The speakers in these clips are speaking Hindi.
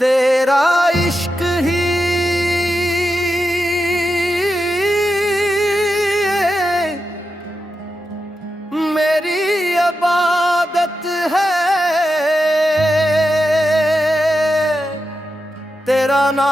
तेरा इश्क ही मेरी इबादत है, तेरा नाम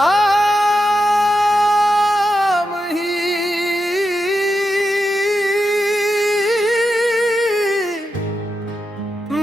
ही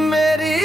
मेरी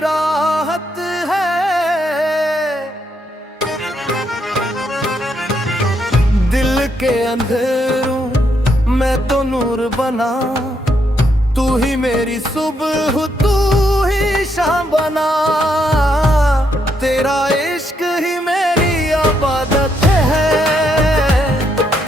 राहत है। दिल के अंधेरों मैं तो नूर बना, तू ही मेरी सुबह तू ही शाम बना। तेरा इश्क ही मेरी इबादत है,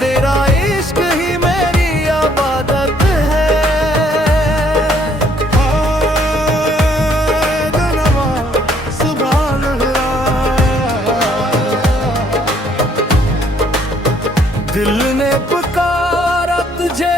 तेरा इश्क ही मेरी इबादत है। सुभान अल्लाह। दिल ने पुकारा तुझे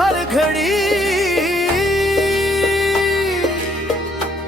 हर घड़ी,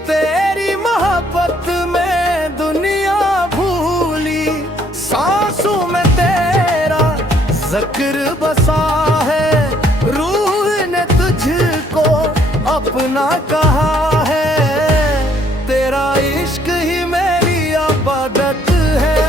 तेरी मोहब्बत में दुनिया भूली। सांसों में तेरा जिक्र बसा है, रूह ने तुझको अपना कहा है। तेरा इश्क ही मेरी इबादत है,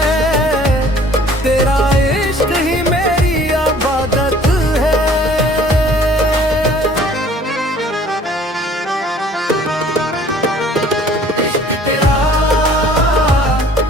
तेरा इश्क ही मेरी इबादत है।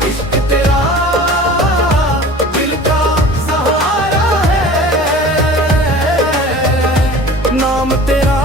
इश्क तेरा दिल का सहारा है। नाम तेरा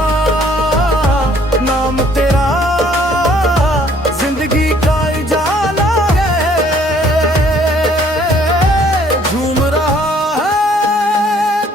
जिंदगी का उजाला है। झूम रहा है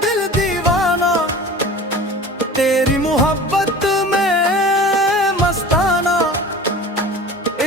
दिल दीवाना, तेरी मोहब्बत में मस्ताना।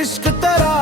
इश्क तेरा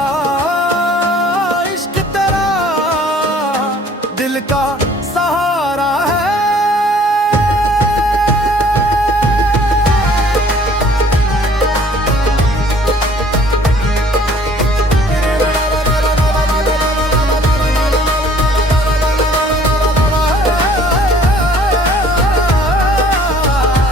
दिल का सहारा है।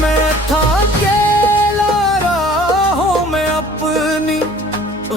मैं था अकेला राहों में अपनी,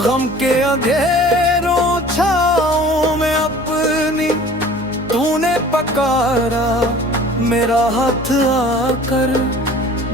गम के अंधेरों छाओं में अपनी। तूने पकारा मेरा हाथ आकर,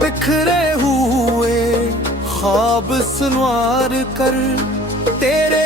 बिखरे हुए ख्वाब सुनवार कर। तेरे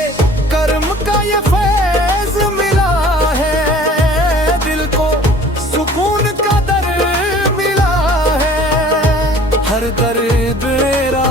कर्म का ये फैज मिला है, दिल को सुकून का दर मिला है। हर दर्द मेरा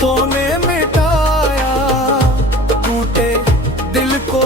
तूने मिटाया, टूटे दिल को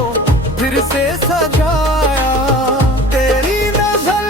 फिर से सजाया। तेरी नजर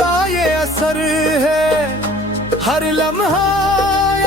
का ये असर है, हर लम्हा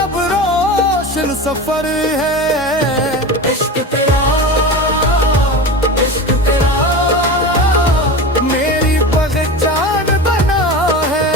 अब रोशन सफर है। इश्क तेरा मेरी पहचान बना है।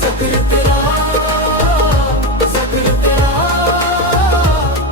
ज़िक्र तेरा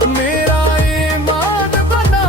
मेरा ईमान बना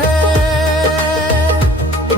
है।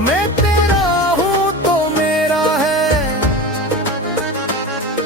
मैं तेरा हूँ तो मेरा है,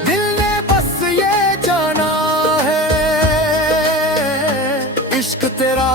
दिल ने बस ये जाना है। इश्क तेरा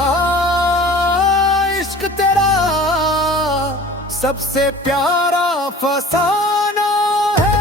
सबसे प्यारा फसाना है।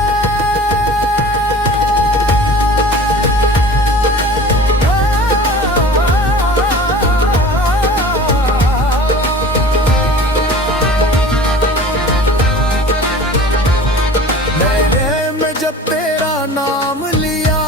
मैंने जब तेरा नाम लिया,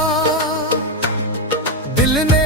दिल ने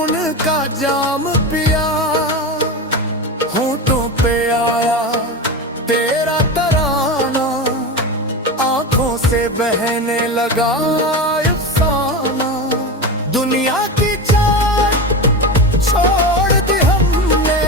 खून का जाम पिया, होठों पे आया तेरा तराना, आंखों से बहने लगा अफसाना। दुनिया की चाल छोड़ दी हमने,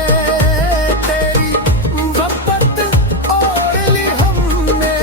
तेरी मोहब्बत ओढ़ ली हमने।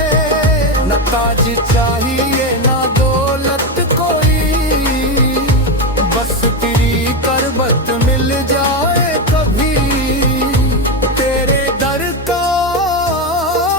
न ताज चाहिए ना दौलत कोई, बस तेरी करबत मिल जाए कभी। तेरे दर का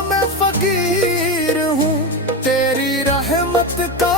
मैं फकीर हूँ, तेरी रहमत का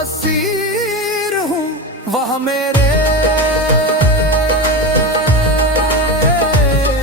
असीर हूँ। वह मेरे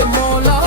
मौला,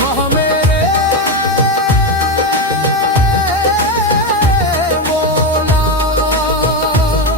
वह मेरे मौला।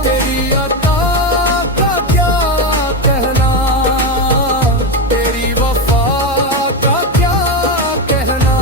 तेरी अता का क्या कहना, तेरी वफा का क्या कहना।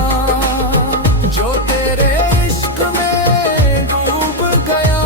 जो तेरे इश्क में डूब गया,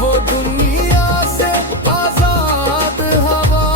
वो दुनिया से आजाद हवा।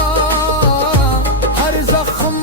हर जख्म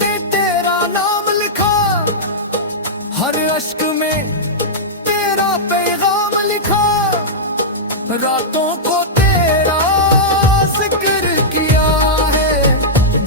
पे तेरा नाम लिखा, हर अश्क में तेरा पैगाम लिखा। रातों को तेरा जिक्र किया है,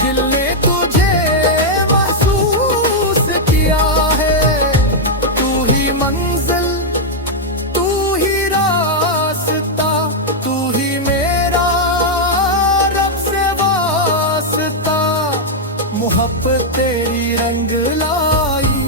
दिल ने तुझे महसूस किया है। तू ही मंजिल, तू ही रास्ता, तू ही मेरा रब से वास्ता। मोहब्बत तेरी रंग लाई,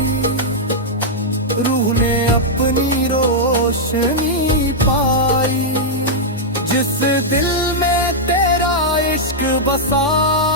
रूह ने अपनी रोशनी पाई। जिस दिल में तेरा इश्क बसा, वो दिल मेरा